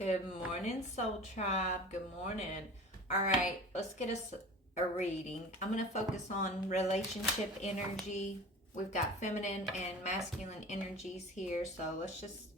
Good morning, Soul Tribe. Good morning. All right, let's get us a reading. I'm going to focus on relationship energy. We've got feminine and masculine energies here, so let's just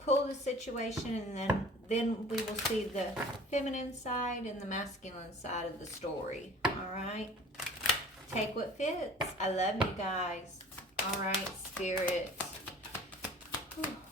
pull the situation, and then we will see the feminine side and the masculine side of the story. All right, take what fits. I love you guys. All right, Spirit.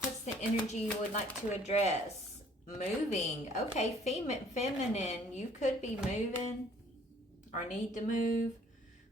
What's the energy you would like to address? Moving. Okay, feminine. You could be moving or need to move,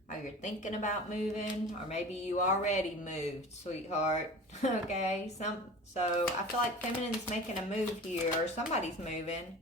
or you're thinking about moving, or maybe you already moved, sweetheart. Okay, so I feel like feminine's making a move here, or somebody's moving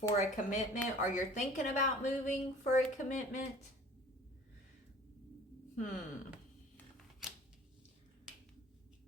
for a commitment, or you're thinking about moving for a commitment.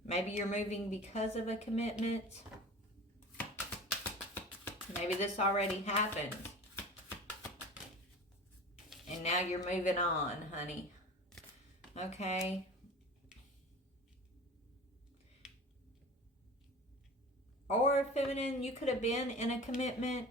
Maybe you're moving because of a commitment. Maybe this already happened. And now you're moving on, honey. Okay. Or feminine, you could have been in a commitment.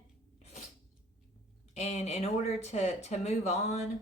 And in order to move on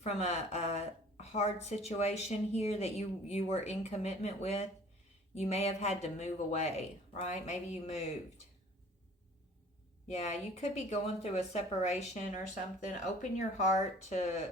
from a hard situation here that you were in commitment with, you may have had to move away, right? Maybe you moved. Yeah, you could be going through a separation or something. Open your heart to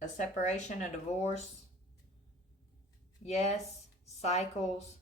a separation, a divorce. Yes, cycles,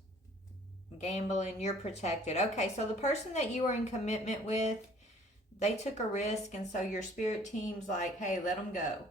gambling, you're protected. Okay, so the person that you were in commitment with, they took a risk, and so your spirit team's like, hey, let them go.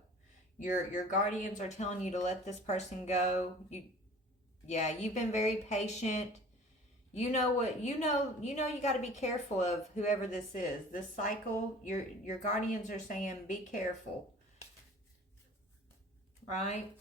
Your guardians are telling you to let this person go. You've been very patient. You know you got to be careful of whoever this is. This cycle, your guardians are saying be careful. Right?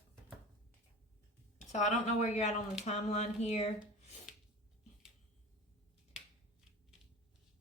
So I don't know where you're at on the timeline here.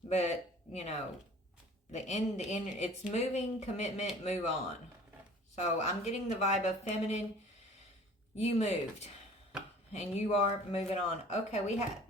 But, it's moving, commitment, move on. So I'm getting the vibe of feminine. You moved. And you are moving on. Okay,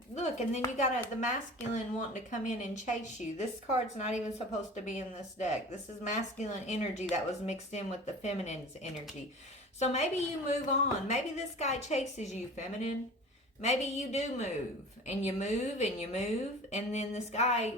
look, and then you got the masculine wanting to come in and chase you. This card's not even supposed to be in this deck. This is masculine energy that was mixed in with the feminine's energy. So maybe you move on. Maybe this guy chases you, feminine. Maybe you do move, and you move, and you move, and then this guy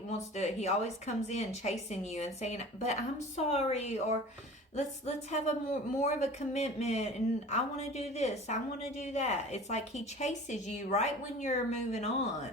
he always comes in chasing you and saying, but I'm sorry, or let's have a more of a commitment, and I want to do this, I want to do that. It's like he chases you right when you're moving on,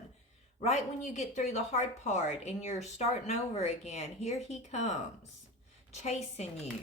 right when you get through the hard part and you're starting over again. Here he comes, chasing you.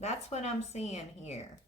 That's what I'm seeing here.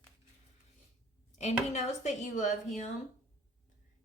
And he knows that you love him.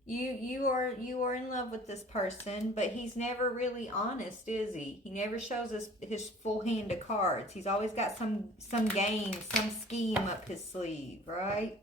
You are in love with this person, but he's never really honest, is he? He never shows us his full hand of cards. He's always got some game, some scheme up his sleeve, right?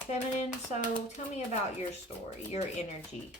Feminine, so tell me about your story, your energy.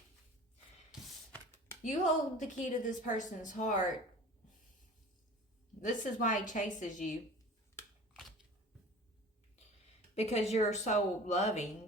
You hold the key to this person's heart. This is why he chases you. Because you're so loving.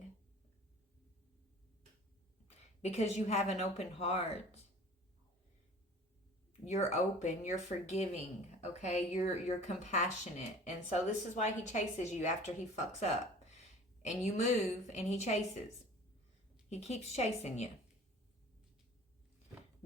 Because you have an open heart. You're open, you're forgiving, okay? You're compassionate. And so this is why he chases you after he fucks up. And you move and he chases. He keeps chasing you.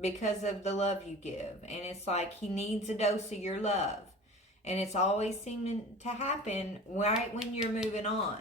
Because of the love you give. And it's like he needs a dose of your love. And it's always seeming to happen right when you're moving on.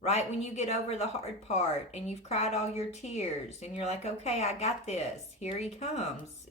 Right when you get over the hard part and you've cried all your tears and you're like, okay, I got this. Here he comes.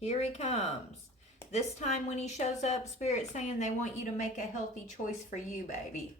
Here he comes. This time when he shows up, Spirit's saying they want you to make a healthy choice for you, baby.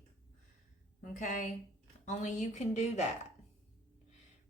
Okay? Only you can do that.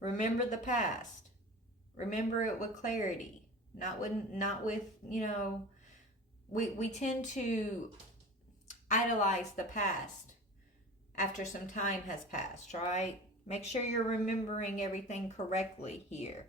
Remember the past. Remember it with clarity. Not with, we tend to idolize the past after some time has passed, right? Make sure you're remembering everything correctly here.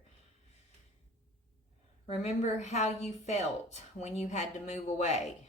Remember how you felt when you had to move away.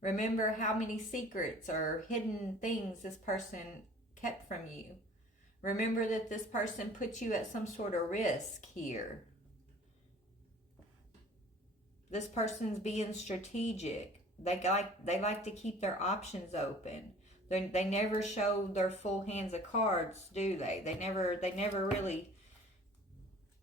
Remember how many secrets or hidden things this person kept from you. Remember that this person put you at some sort of risk here. This person's being strategic. They like to keep their options open. They never show their full hands of cards, do they? They never really.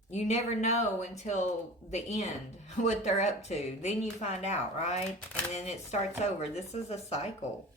You never know until the end what they're up to. Then you find out, right? And then it starts over. This is a cycle.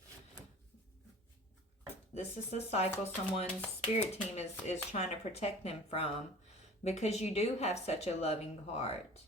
This is a cycle someone's spirit team is trying to protect them from, because you do have such a loving heart.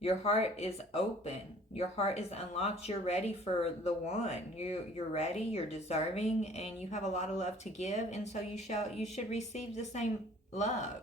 Your heart is open. Your heart is unlocked. You're ready for the one. You're ready. You're deserving, and you have a lot of love to give. And so you should receive the same love.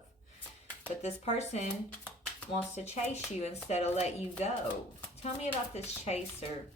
But this person wants to chase you instead of let you go. Tell me about this chaser.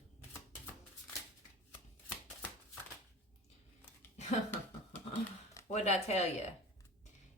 What did I tell you?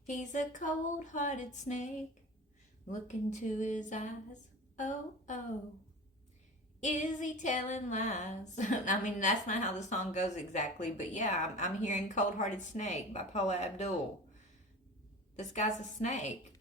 He's a cold-hearted snake. Look into his eyes. Oh, oh. Is he telling lies? I mean, that's not how the song goes exactly. But yeah, I'm hearing Cold-Hearted Snake by Paula Abdul. This guy's a snake.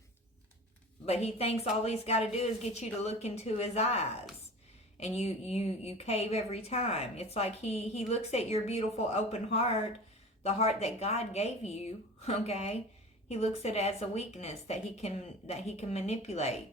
But he thinks all he's got to do is get you to look into his eyes. And you cave every time. It's like he looks at your beautiful open heart, the heart that God gave you, okay? He looks at it as a weakness that he can manipulate.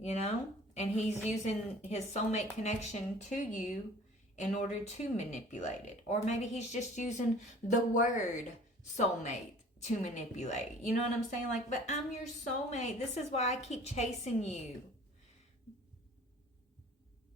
You know? And he's using his soulmate connection to you in order to manipulate it. Or maybe he's just using the word soulmate to manipulate. You know what I'm saying? Like, but I'm your soulmate. This is why I keep chasing you.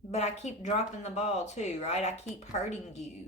But I keep dropping the ball too, right? I keep hurting you.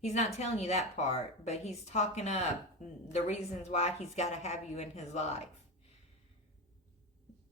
He's not telling you that part, but he's talking up the reasons why he's got to have you in his life.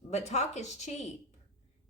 But talk is cheap.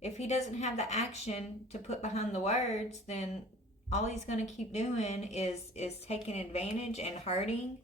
If he doesn't have the action to put behind the words, then all he's going to keep doing is taking advantage and hurting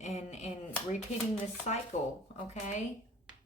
and repeating this cycle, okay?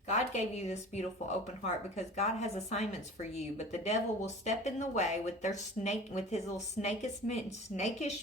God gave you this beautiful open heart because God has assignments for you, but the devil will step in the way with his little snakish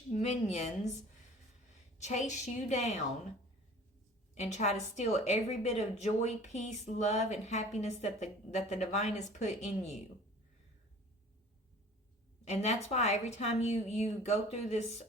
minions, chase you down and try to steal every bit of joy, peace, love, and happiness that the divine has put in you. And that's why every time you go through this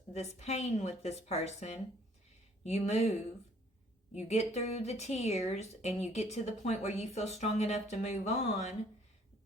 pain with this person, you move, you get through the tears, and you get to the point where you feel strong enough to move on,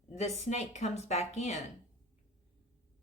the snake comes back in.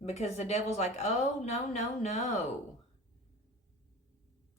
Because the devil's like, oh, no.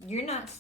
You're not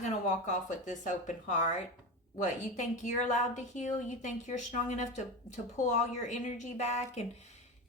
going to walk off with this open heart. What, you think you're allowed to heal? You think you're strong enough to pull all your energy back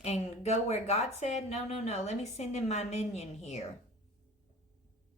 and go where God said? No. Let me send in my minion here.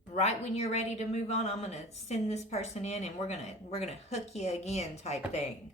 Right when you're ready to move on, I'm going to send this person in and we're going to hook you again type thing.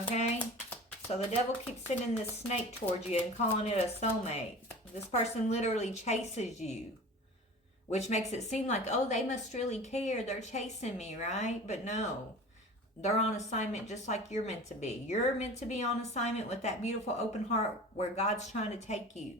Okay? So the devil keeps sending this snake towards you and calling it a soulmate. This person literally chases you, which makes it seem like, oh, they must really care. They're chasing me, right? But no. They're on assignment just like you're meant to be. You're meant to be on assignment with that beautiful open heart where God's trying to take you.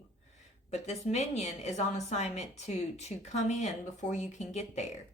But this minion is on assignment to come in before you can get there.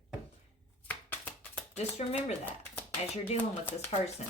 Just remember that as you're dealing with this person.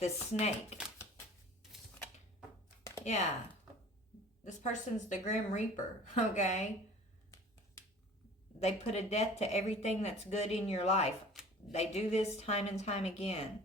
This snake. Yeah. This person's the Grim Reaper, okay? They put a death to everything that's good in your life. They do this time and time again.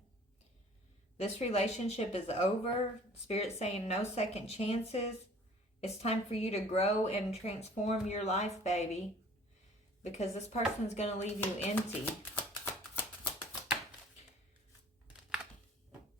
This relationship is over. Spirit's saying no second chances. It's time for you to grow and transform your life, baby. Because this person's going to leave you empty.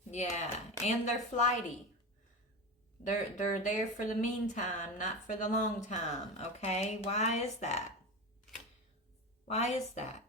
Yeah, and they're flighty. They're there for the meantime, not for the long time, okay? Why is that? Why is that?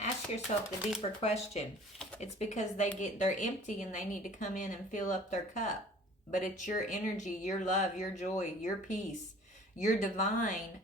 Ask yourself the deeper question. It's because they're empty and they need to come in and fill up their cup. But it's your energy, your love, your joy, your peace, your divine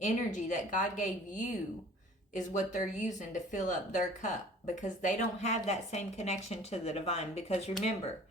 energy that God gave you is what they're using to fill up their cup, because they don't have that same connection to the divine. Because remember,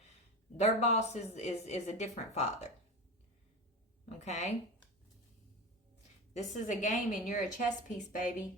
their boss is a different father. Okay? This is a game and you're a chess piece, baby.